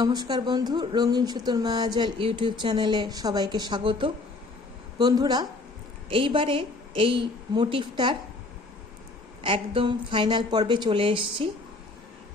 নমস্কার বন্ধু, রঙিন সুতোর মায়াজাল ইউটিউব চ্যানেলে সবাইকে স্বাগত। বন্ধুরা, এইবারে এই মোটিভটার একদম ফাইনাল পর্বে চলে এসেছি।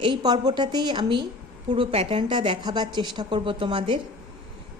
এই পর্বটাতেই আমি পুরো প্যাটার্নটা দেখাবার চেষ্টা করব তোমাদের।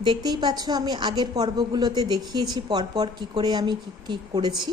দেখতেই পাচ্ছ, আমি আগের পর্বগুলোতে দেখিয়েছি পরপর কি করে আমি কি করেছি।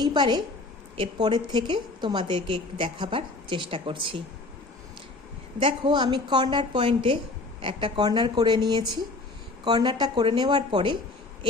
এইবারে এর পরের থেকে তোমাদেরকে দেখাবার চেষ্টা করছি। দেখো, আমি কর্নার পয়েন্টে একটা কর্নার করে নিয়েছি। কর্নারটা করে নেওয়ার পরে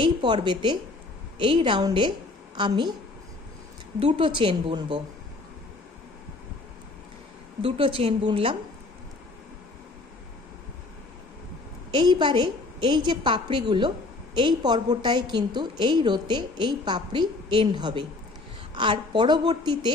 এই পর্বেতে এই রাউন্ডে আমি দুটো চেন বুনব। দুটো চেন বুনলাম। এইবারে এই যে পাপড়িগুলো, এই পর্বটায় কিন্তু এই রোতে এই পাপড়ি এন্ড হবে, আর পরবর্তীতে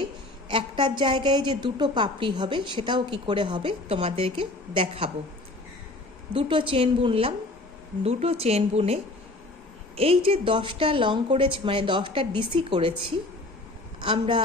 একটার জায়গায় যে দুটো পাপড়ি হবে সেটাও কি করে হবে তোমাদেরকে দেখাবো। দুটো চেন বুনলাম। দুটো চেন বুনে এই যে 10টা লং করেছি, মানে 10টা ডিসি করেছি, আমরা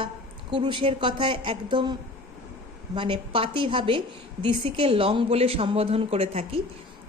কুরুশের কথায় একদম মানে পাতিভাবে ডিসিকে লং বলে সম্বোধন করে থাকি।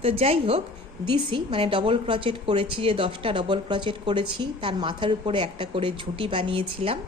তো যাই হোক, ডিসি মানে ডবল ক্রচেট করেছি, যে 10টা ডবল ক্রচেট করেছি, তার মাথার উপরে একটা করে ঝুঁটি বানিয়েছিলাম।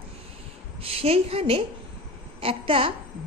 সেইখানে একটা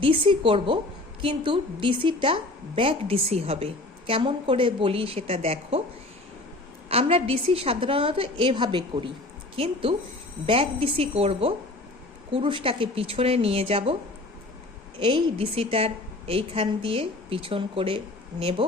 ডিসি করব, কিন্তু ডিসিটা ব্যাক ডিসি হবে। কেমন করে বলি সেটা দেখো। আমরা ডিসি সাধারণত এভাবে করি, কিন্তু ব্যাক ডিসি করব। কুরুশটাকে পিছনে নিয়ে যাব, এই ডিসিটার এইখান দিয়ে পিছন করে নেব,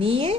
নিয়ে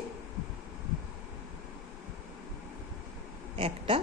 একটা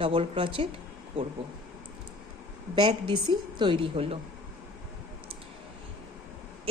ডবল ক্রচেট করব। ব্যাক ডিসি তৈরি হলো।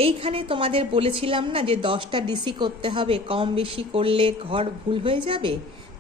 এইখানে তোমাদের বলেছিলাম না যে 10টা ডিসি করতে হবে, কম বেশি করলে ঘর ভুল হয়ে যাবে।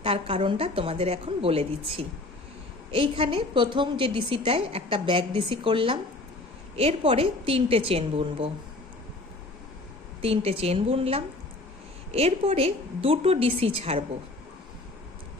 তার কারণটা তোমাদের এখন বলে দিচ্ছি। এইখানে প্রথম যে ডিসিটায় একটা ব্যাক ডিসি করলাম, এরপরে 3টে চেন বুনব। 3টে চেন বুনলাম। এরপরে দুটো ডিসি ছাড়ব।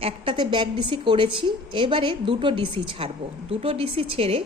একটাতে ব্যাক ডিসি করেছি, এবারে দুটো ডিসি ছাড়ব। দুটো ডিসি ছেড়ে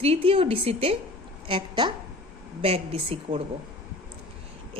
তৃতীয় ডিসিতে একটা ব্যাক ডিসি করব।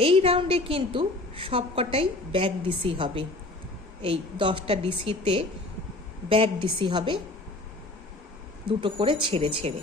এই রাউন্ডে কিন্তু সবকটাই ব্যাক ডিসি হবে। এই 10টা ডিসিতে ব্যাক ডিসি হবে, দুটো করে ছেড়ে ছেড়ে।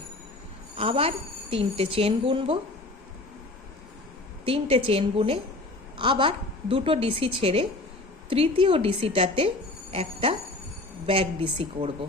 আবার 3টে চেন বুনব। 3টে চেন বুনে আবার দুটো ডিসি ছেড়ে তৃতীয় ডিসিটাতে একটা ব্যাক ডিসি করব।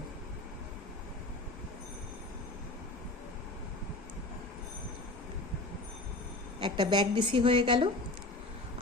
একটা ব্যাক ডিসি হয়ে গেল।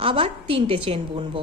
আবার 3টে চেন বুনব।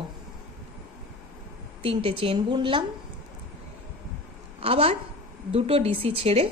3টে চেন বুনলাম। আবার দুটো ডিসি ছেড়ে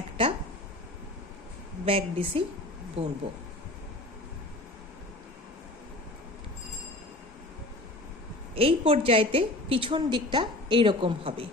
একটা ব্যাক ডিসি বুনব। এই পর্যায়েতে পিছন দিকটা এইরকম হবে।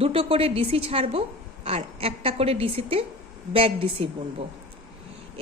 দুটো করে ডিসি ছাড়ব, আর একটা করে ডিসিতে ব্যাক ডিসি বুনব।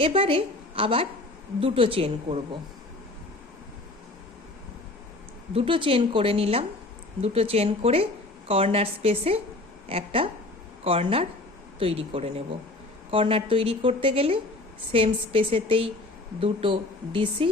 এবারে আবার দুটো চেন করব। দুটো চেন করে নিলাম। দুটো চেন করে কর্নার স্পেসে একটা কর্নার তৈরি করে নেব। কর্নার তৈরি করতে গেলে সেম স্পেসেতেই দুটো ডিসি,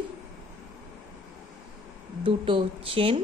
দুটো চেন,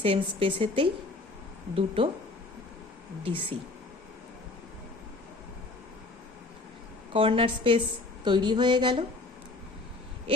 সেম স্পেসেতেই দুটো ডিসি। কর্নার স্পেস তৈরি হয়ে গেল।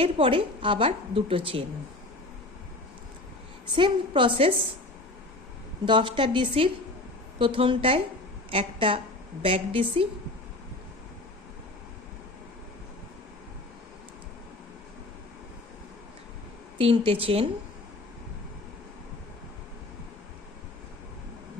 এরপরে আবার দুটো চেন। Same process. 10টা ডিসির প্রথমটায় একটা ব্যাক ডিসি, তিনটে চেন,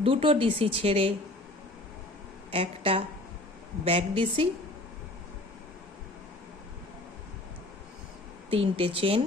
দুটো ডিসি ছেড়ে একটা ব্যাক ডিসি, 3টে চেন,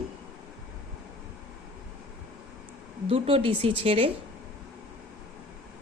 দুটো ডিসি ছেড়ে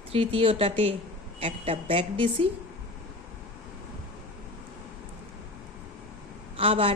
তৃতীয়টাতে একটা ব্যাক ডিসি, আবার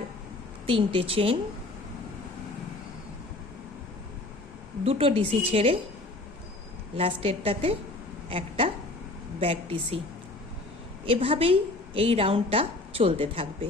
3টে চেন, দুটো ডিসি ছেড়ে লাস্টেরটাতে একটা ব্যাক ডিসি। এভাবেই এই রাউন্ডটা চলতে থাকবে।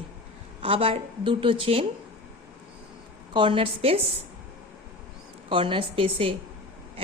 আবার দুটো চেন, কর্নার স্পেসে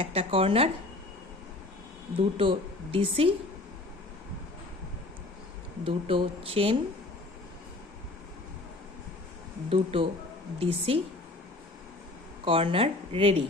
একটা কর্নার, দুটো ডিসি, দুটো চেন, দুটো ডিসি, কর্নার রেডি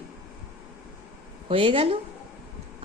হয়ে গেল।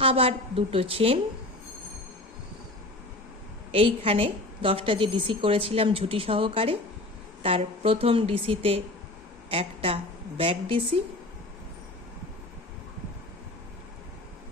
আবার দুটো চেন, এইখানে 10টা যে ডিসি করেছিলাম ঝুঁটি সহকারে, তার প্রথম ডিসিতে একটা ব্যাক ডিসি,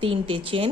3টে চেন,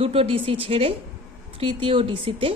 দুটো ডিসি ছেড়ে তৃতীয় ডিসিতে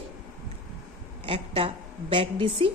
একটা ব্যাক ডিসি,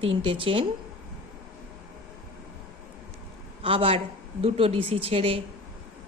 3টে চেন, আবার দুটো ডিসি ছেড়ে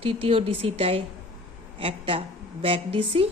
তৃতীয় ডিসিটায় একটা ব্যাক ডিসি,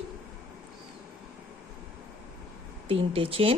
3টে চেন,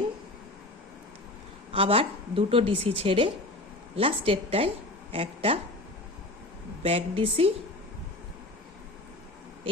আবার দুটো ডিসি ছেড়ে লাস্টেরটায় একটা ব্যাক ডিসি,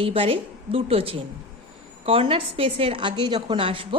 এইবারে দুটো চেন। কর্নার স্পেসের আগে যখন আসব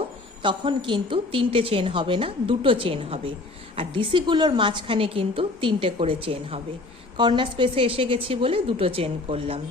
তখন কিন্তু 3টে চেন হবে না, দুটো চেন হবে। আর ডিসিগুলোর মাঝখানে কিন্তু 3টে করে চেন হবে। কর্নার স্পেসে এসে গেছি বলে দুটো চেন করলাম।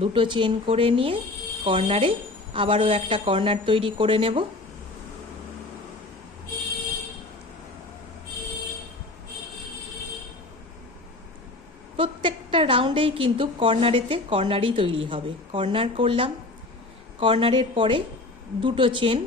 দুটো চেন করে নিয়ে কর্নারে আবারও একটা কর্নার তৈরি করে নেব। প্রত্যেকটা রাউন্ডেই কিন্তু কর্নারই তৈরি হবে। কর্নার করলাম, কর্নারের পরে দুটো চেন,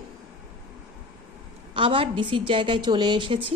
আবার ডিসির জায়গায় চলে এসেছি।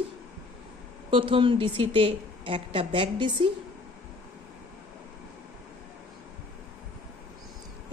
প্রথম ডিসিতে একটা ব্যাক ডিসি,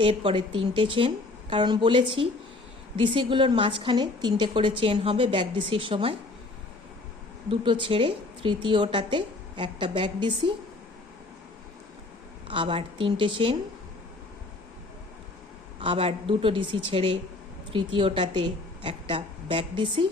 এরপরে 3টে চেন, কারণ বলেছি ডিসিগুলোর মাঝখানে 3টে করে চেন হবে ব্যাক ডিসির সময়। দুটো ছেড়ে তৃতীয়টাতে একটা ব্যাক ডিসি, আবার 3টে চেন, আবার দুটো ডিসি ছেড়ে তৃতীয়টাতে একটা ব্যাক ডিসি,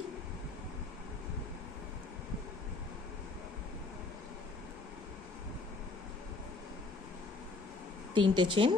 3টে চেন,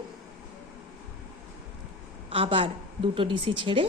আবার দুটো ডিসি ছেড়ে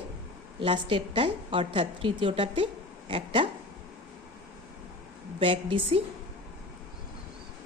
লাস্টেরটায় অর্থাৎ তৃতীয়টাতে একটা ব্যাক ডিসি।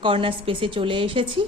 কর্নার স্পেসে চলে এসেছি।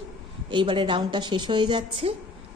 এইবারে রাউন্ডটা শেষ হয়ে যাচ্ছে,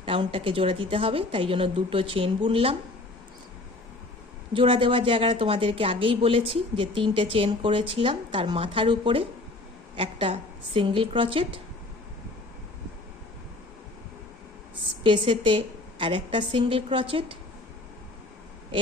রাউন্ডটাকে জোড়া দিতে হবে, তাই জন্য দুটো চেন বুনলাম। জোড়া দেওয়ার জায়গাটা তোমাদেরকে আগেই বলেছি যে 3টে চেন করেছিলাম, তার মাথার উপরে একটা সিঙ্গেল ক্রচেট, স্পেসেতে আর একটা সিঙ্গেল ক্রচেট,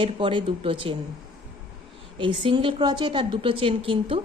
এরপরে দুটো চেন। এই সিঙ্গেল ক্রচেট আর দুটো চেন কিন্তু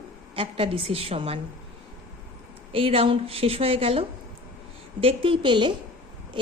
একটা ডিসির সমান। এই রাউন্ড শেষ হয়ে গেল। দেখতেই পেলে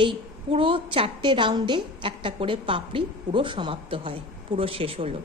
এই পুরো 4টে রাউন্ডে একটা করে পাপড়ি পুরো সমাপ্ত হয়, পুরো শেষ হলো।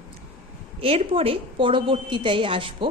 এরপরে পরবর্তীটায় আসবো।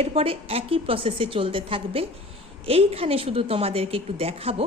এরপরে একই প্রসেসে চলতে থাকবে। এইখানে শুধু তোমাদেরকে একটু দেখাবো,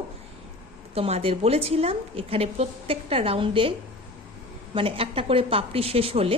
তোমাদের বলেছিলাম এখানে প্রত্যেকটা রাউন্ডে মানে একটা করে পাপড়ি শেষ হলে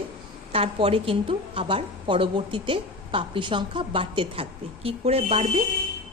তারপরে কিন্তু আবার পরবর্তীতে পাপড়ি সংখ্যা বাড়তে থাকবে। কি করে বাড়বে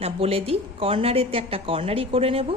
না বলে দিই। কর্নারেতে একটা কর্নারই করে নেব।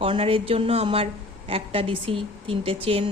কর্নারের জন্য আমার একটা ডিসি, 3টে চেন,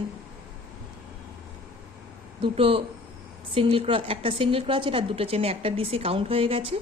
একটা সিঙ্গেল ক্রচেট আর দুটো চেনে একটা ডিসি কাউন্ট হয়ে গেছে।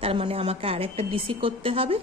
তার মানে আমাকে আর একটা ডিসি করতে হবে,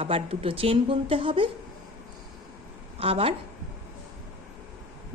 আবার দুটো চেন বুনতে হবে, আবার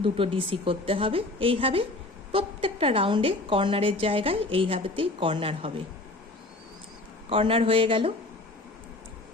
দুটো ডিসি করতে হবে। এইভাবে প্রত্যেকটা রাউন্ডে কর্নারের জায়গায় এইভাবেতেই কর্নার হবে। কর্নার হয়ে গেল।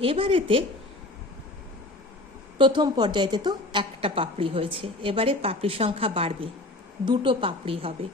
এবারেতে প্রথম পর্যায়েতে তো একটা পাপড়ি হয়েছে, এবারে পাপড়ি সংখ্যা বাড়বে, দুটো পাপড়ি হবে।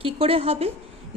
কি করে হবে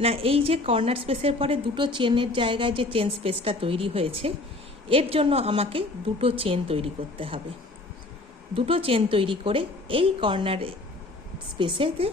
না, এই যে কর্নার স্পেসের পরে দুটো চেনের জায়গায় যে চেন স্পেসটা তৈরি হয়েছে, এর জন্য আমাকে দুটো চেন তৈরি করতে হবে। দুটো চেন তৈরি করে এই কর্নার স্পেসেতে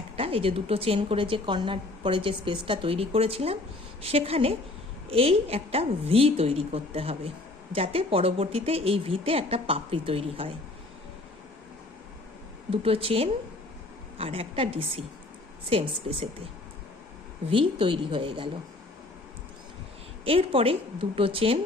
একটা, এই যে দুটো চেন করে যে কর্নার পরে যে স্পেসটা তৈরি করেছিলাম, সেখানে এই একটা ভি তৈরি করতে হবে, যাতে পরবর্তীতে এই ভিতে একটা পাপড়ি তৈরি হয়। দুটো চেন আর একটা ডিসি সেম স্পেসেতে। ভি তৈরি হয়ে গেল। এরপরে দুটো চেন,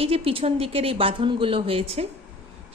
এই যে পিছন দিকের এই বাঁধনগুলো হয়েছে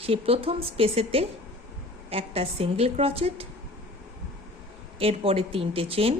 সেই প্রথম স্পেসেতে একটা সিঙ্গেল ক্রচেট, এরপরে তিনটে চেন,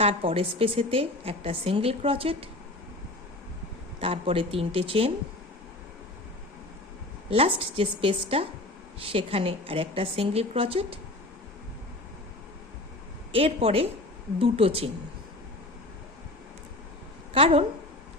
তারপরে স্পেসেতে একটা সিঙ্গেল ক্রচেট, তারপরে তিনটে চেন, লাস্ট যে স্পেসটা সেখানে আর একটা সিঙ্গেল ক্রচেট, এরপরে দুটো চেন। কারণ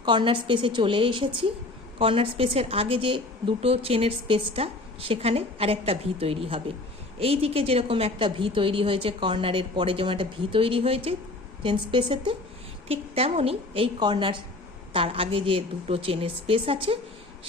কর্নার স্পেসে চলে এসেছি, কর্নার স্পেসের আগে যে দুটো চেনের স্পেসটা সেখানে আর একটা ভি তৈরি হবে। এই দিকে যেরকম একটা ভি তৈরি হয়েছে, কর্নারের পরে যেমন একটা ভি তৈরি হয়েছে চেন স্পেসেতে, ঠিক তেমনই এই কর্নার তার আগে যে দুটো চেনের স্পেস আছে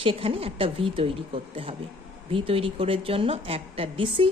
সেখানে একটা ভি তৈরি করতে হবে। ভি তৈরি করার জন্য একটা ডিসি,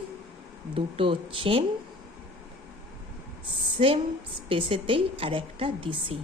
দুটো চেন, সেম স্পেসেতেই আর একটা ডিসি,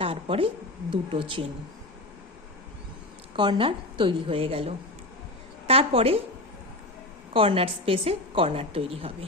তারপরে দুটো চেন, কর্নার তৈরি হয়ে গেল। তারপরে কর্নার স্পেসে কর্নার তৈরি হবে।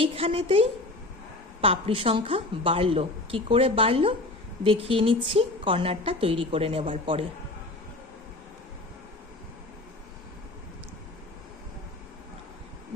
এইখানেতেই পাপড়ি সংখ্যা বাড়লো। কি করে বাড়লো দেখিয়ে নিচ্ছি কর্নারটা তৈরি করে নেবার পরে।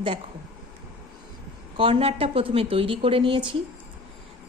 দেখো, কর্নারটা প্রথমে তৈরি করে নিয়েছি,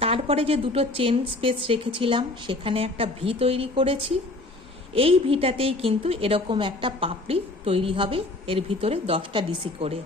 তারপরে যে দুটো চেন স্পেস রেখেছিলাম সেখানে একটা ভি তৈরি করেছি। এই ভিটাতেই কিন্তু এরকম একটা পাপড়ি তৈরি হবে, এর ভিতরে 10টা ডিসি করে।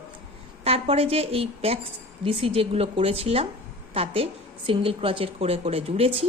তারপরে যে এই ব্যাক ডিসি যেগুলো করেছিলাম তাতে সিঙ্গেল ক্রচেট করে করে জুড়েছি।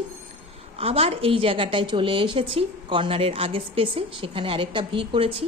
আবার এই জায়গাটায় চলে এসেছি কর্নারের আগে স্পেসে, সেখানে আরেকটা ভি করেছি।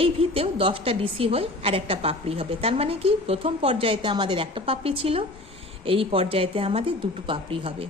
এই ভিতেও 10টা ডিসি হয়ে আর একটা পাপড়ি হবে। তার মানে কি, প্রথম পর্যায়েতে আমাদের একটা পাপড়ি ছিল, এই পর্যায়েতে আমাদের দুটো পাপড়ি হবে।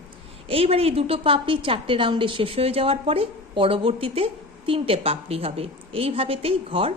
এইবার এই দুটো পাপড়ি 4টে রাউন্ডে শেষ হয়ে যাওয়ার পরে পরবর্তীতে 3টে পাপড়ি হবে। এইভাবেতেই ঘর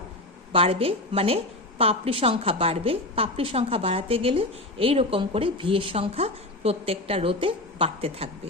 বাড়বে, মানে পাপড়ি সংখ্যা বাড়বে। পাপড়ি সংখ্যা বাড়াতে গেলে এই রকম করে ভিয়ের সংখ্যা প্রত্যেকটা রোতে বাড়তে থাকবে।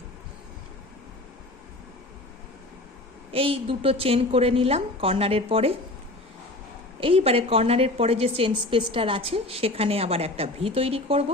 এই দুটো চেন করে নিলাম কর্নারের পরে। এইবারে কর্নারের পরে যে চেন স্পেসটা আছে সেখানে আবার একটা ভি তৈরি করব,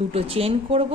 দুটো চেন করব,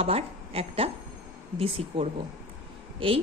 আবার একটা ডিসি করব। এই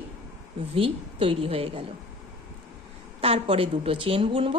ভি তৈরি হয়ে গেল। তারপরে দুটো চেন বুনব,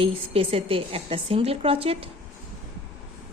এই স্পেসেতে একটা সিঙ্গেল ক্রচেট,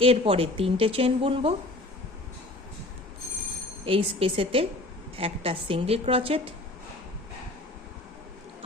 এরপরে 3টে চেন বুনব, এই স্পেসেতে একটা সিঙ্গেল ক্রচেট,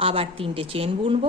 আবার 3টে চেন বুনব,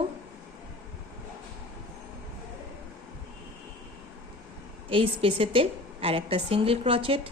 এই স্পেসেতে আর একটা সিঙ্গেল ক্রচেট।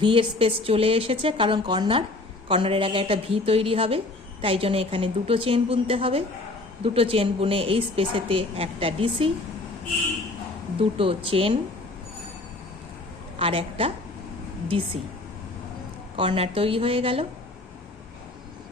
ভি এর স্পেস চলে এসেছে, কারণ কর্নারের আগে একটা ভি তৈরি হবে, তাই জন্য এখানে দুটো চেন বুনতে হবে। দুটো চেন বুনে এই স্পেসেতে একটা ডিসি, দুটো চেন আর একটা ডিসি, কর্নার তৈরি হয়ে গেল।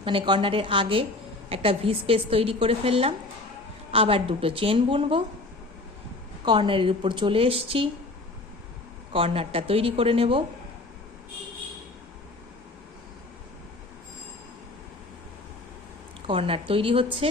মানে কর্নারের আগে একটা ভি স্পেস তৈরি করে ফেললাম। আবার দুটো চেন বুনবো, কর্নারের উপর চলে এসছি, কর্নারটা তৈরি করে নেব। কর্নার তৈরি হচ্ছে।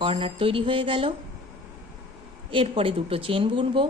কর্নার তৈরি হয়ে গেল। এরপরে দুটো চেন বুনবো,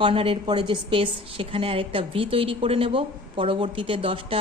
কর্নারের পরে যে স্পেস সেখানে আরেকটা ভি তৈরি করে নেব পরবর্তীতে 10টা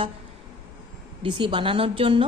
ডিসি বানানোর জন্য।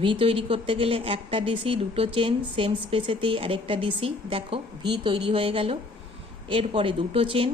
ভি তৈরি করতে গেলে একটা ডিসি, দুটো চেন, সেম স্পেসেতেই আরেকটা ডিসি। দেখো, ভি তৈরি হয়ে গেল। এরপরে দুটো চেন,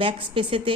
ব্যাক স্পেসেতে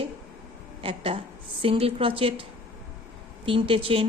একটা সিঙ্গেল ক্রচেট, 3টে চেন,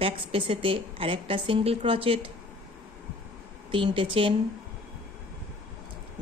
ব্যাক স্পেসেতে আরেকটা সিঙ্গেল ক্রচেট, 3টে চেন,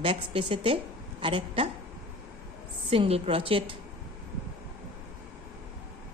ব্যাক স্পেসেতে আরেকটা সিঙ্গেল ক্রচেট।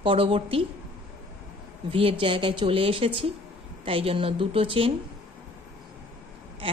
পরবর্তী ভি এর জায়গায় চলে এসেছি, তাই জন্য দুটো চেন,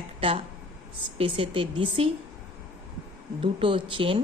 একটা স্পেসেতে ডিসি, দুটো চেন,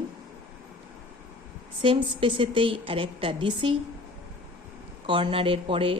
সেম স্পেসেতেই আরেকটা ডিসি, কর্নারের পরে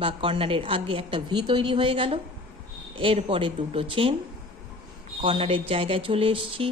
বা কর্নারের আগে একটা ভি তৈরি হয়ে গেল। এরপরে দুটো চেন, কর্নারের জায়গায় চলে এসেছি,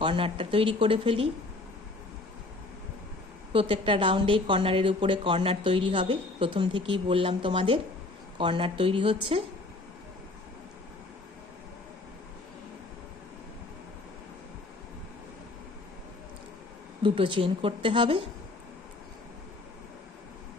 কর্নারটা তৈরি করে ফেলি। প্রত্যেকটা রাউন্ডেই কর্নারের উপরে কর্নার তৈরি হবে, প্রথম থেকেই বললাম তোমাদের কর্নার তৈরি হচ্ছে। দুটো চেন করতে হবে।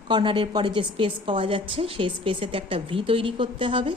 কর্নারের পরে যে স্পেস পাওয়া যাচ্ছে সেই স্পেসেতে একটা ভি তৈরি করতে হবে,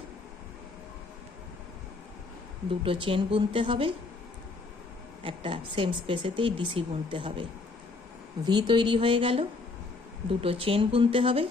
দুটো চেন বুনতে হবে, একটা সেম স্পেসেতেই ডিসি বুনতে হবে। ভি তৈরি হয়ে গেল, দুটো চেন বুনতে হবে,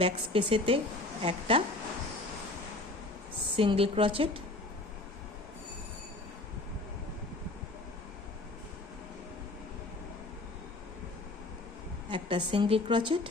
ব্যাক স্পেসেতে একটা সিঙ্গেল ক্রোচেট, একটা সিঙ্গেল ক্রোচেট,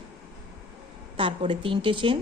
তারপরে তিনটে চেন,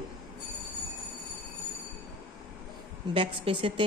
ব্যাক স্পেসেতে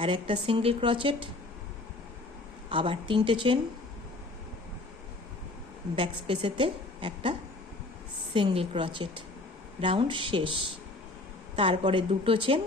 আর একটা সিঙ্গেল ক্রোচেট, আবার তিনটে চেন, ব্যাক স্পেসেতে একটা সিঙ্গেল ক্রোচেট, রাউন্ড শেষ। তারপরে দুটো চেন,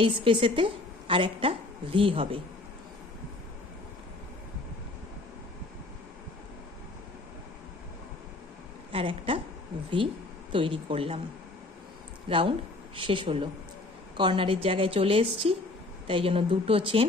এই স্পেসেতে আর একটা ভি হবে, আর একটা ভি তৈরি করলাম, রাউন্ড শেষ হলো। কর্নারের জায়গায় চলে এসেছি, তাই জন্য দুটো চেন,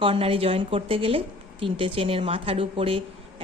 কর্নারে জয়েন করতে গেলে তিনটে চেনের মাথার উপরে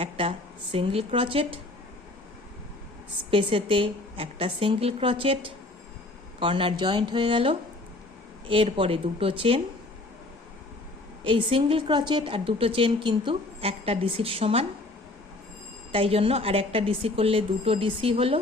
একটা সিঙ্গেল ক্রোচেট, স্পেসেতে একটা সিঙ্গেল ক্রোচেট, কর্নার জয়েন্ট হয়ে গেল। এরপরে দুটো চেন, এই সিঙ্গেল ক্রোচেট আর দুটো চেন কিন্তু একটা ডিসির সমান, তাই জন্য আর একটা ডিসি করলে দুটো ডিসি হলো,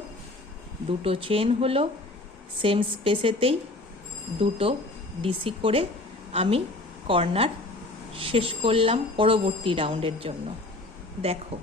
দুটো চেন হলো, সেম স্পেসেতেই দুটো ডিসি করে আমি কর্নার শেষ করলাম পরবর্তী রাউন্ডের জন্য। দেখো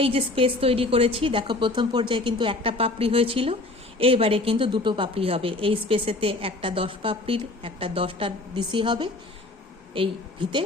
এই যে স্পেস তৈরি করেছি, দেখো প্রথম পর্যায়ে কিন্তু একটা পাপড়ি হয়েছিল, এইবারে কিন্তু দুটো পাপড়ি হবে। এই স্পেসেতে একটা 10 পাপড়ির একটা 10টা ডিসি হবে এই ভিতে,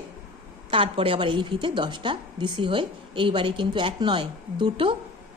তারপরে আবার এই ভিতে 10টা ডিসি হয়ে এইবারে কিন্তু এক নয় দুটো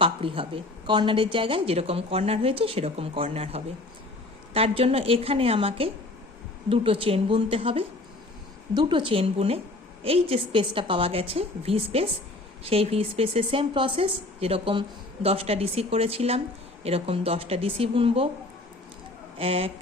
পাপড়ি হবে। কর্নারের জায়গায় যেরকম কর্নার হয়েছে সেরকম কর্নার হবে। তার জন্য এখানে আমাকে দুটো চেন বুনতে হবে। দুটো চেন বুনে এই যে স্পেসটা পাওয়া গেছে ভি স্পেস, সেই ভি স্পেসে সেম প্রসেস, যেরকম 10টা ডিসি করেছিলাম এরকম 10টা ডিসি বুনব। 1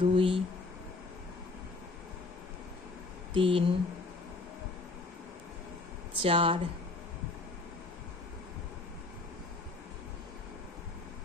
2 3 4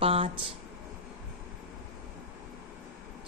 5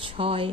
6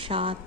7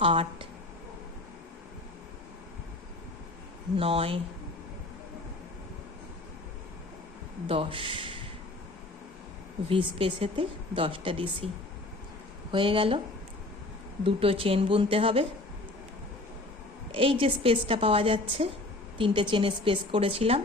8 9 10 ভি স্পেসেতে 10টা ডিসি হয়ে গেল। দুটো চেন বুনতে হবে। এই যে স্পেসটা পাওয়া যাচ্ছে, তিনটে চেনের স্পেস করেছিলাম,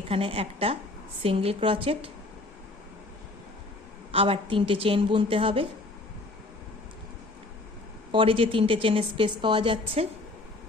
এখানে একটা সিঙ্গেল ক্রোচেট, আবার তিনটে চেন বুনতে হবে। পরে যে তিনটে চেনের স্পেস পাওয়া যাচ্ছে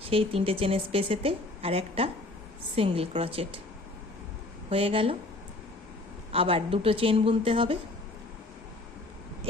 সেই তিনটে চেনের স্পেসেতে আর একটা সিঙ্গেল ক্রোচেট হয়ে গেল। আবার দুটো চেন বুনতে হবে।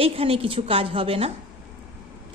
এইখানে কিছু কাজ হবে না,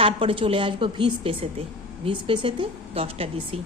তারপরে চলে আসবো ভি স্পেসেতে। ভি স্পেসেতে 10টা ডিসি,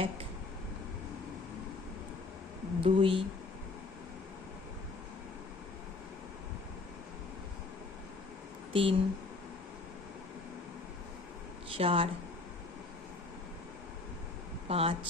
1 2 3 4 5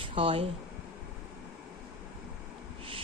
6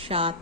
7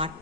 8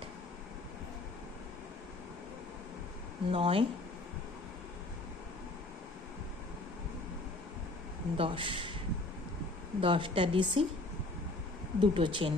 9 10, 10টা ডিসি, দুটো চেন।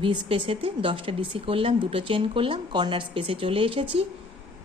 ভি স্পেসেতে 10টা ডিসি করলাম, দুটো চেন করলাম, কর্নার স্পেসে চলে এসেছি,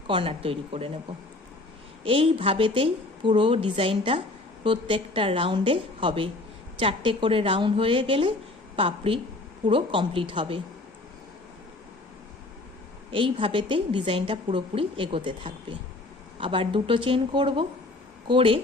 কর্নার তৈরি করে নেব। এইভাবেতেই পুরো ডিজাইনটা প্রত্যেকটা রাউন্ডে হবে। 4টে করে রাউন্ড হয়ে গেলে পাপড়ি পুরো কমপ্লিট হবে। এইভাবেতেই ডিজাইনটা পুরোপুরি এগোতে থাকবে। আবার 2টো চেন করব, করে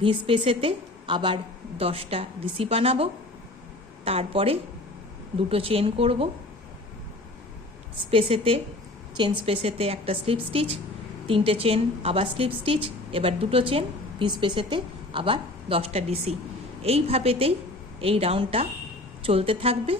ভি স্পেসেতে আবার 10টা ডিসি বানাবো, তারপরে 2টো চেন করব, স্পেসেতে চেন স্পেসেতে একটা স্লিপ স্টিচ, 3টে চেন আবার স্লিপ স্টিচ, এবার 2টো চেন, ভি স্পেসেতে আবার 10টা ডিসি। এইভাবেতেই এই রাউন্ডটা চলতে থাকবে।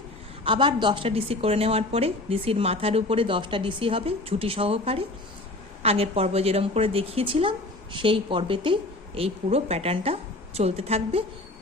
আবার 10টা ডিসি করে নেওয়ার পরে ডিসির মাথার উপরে 10টা ডিসি হবে ঝুঁটি সহকারে। আগের পর্ব যেরকম করে দেখিয়েছিলাম সেই পর্বেতেই এই পুরো প্যাটার্নটা চলতে থাকবে।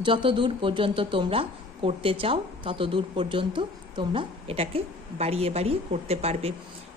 যত দূর পর্যন্ত তোমরা করতে চাও তত দূর পর্যন্ত তোমরা এটাকে বাড়িয়ে বাড়িয়ে করতে পারবে।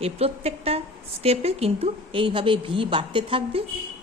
এই প্রত্যেকটা স্টেপে কিন্তু এইভাবে ভি বাড়তে থাকবে।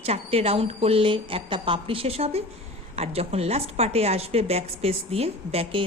4টে রাউন্ড করলে একটা পাপড়ি শেষ হবে। আর যখন লাস্ট পার্টে আসবে ব্যাক স্পেস দিয়ে ব্যাকে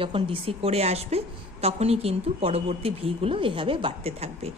যখন ডিসি করে আসবে তখনই কিন্তু পরবর্তী ভিগুলো এভাবে বাড়তে থাকবে।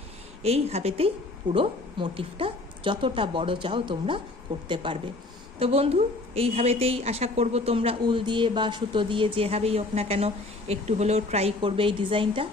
এইভাবেতেই পুরো মোটিভটা যতটা বড় চাও তোমরা করতে পারবে। তো বন্ধু, এইভাবেতেই আশা করব তোমরা উল দিয়ে বা সুতো দিয়ে যেভাবেই হোক না কেন একটু হলেও ট্রাই করবে এই ডিজাইনটা।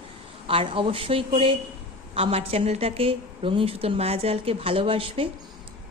আর অবশ্যই করে আমার চ্যানেলটাকে রঙিন সুতোর মায়াজালকে ভালোবাসবে,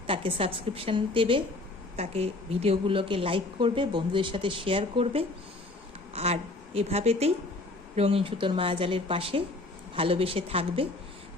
তাকে সাবস্ক্রিপশান দেবে, তাকে ভিডিওগুলোকে লাইক করবে, বন্ধুদের সাথে শেয়ার করবে। আর এভাবেতেই রঙিন সুতোর মায়াজালের পাশে ভালোবেসে থাকবে,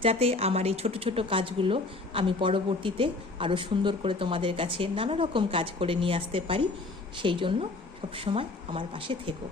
যাতে আমার এই ছোট ছোট কাজগুলো আমি পরবর্তীতে আরও সুন্দর করে তোমাদের কাছে নানা রকম কাজ করে নিয়ে আসতে পারি। সেই জন্য সবসময় আমার পাশে থেকো।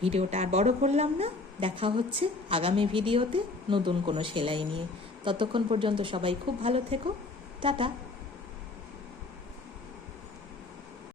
ভিডিওটা আর বড় করলাম না, দেখা হচ্ছে আগামী ভিডিওতে নতুন কোনো সেলাই নিয়ে। ততক্ষণ পর্যন্ত সবাই খুব ভালো থেকো। টাটা।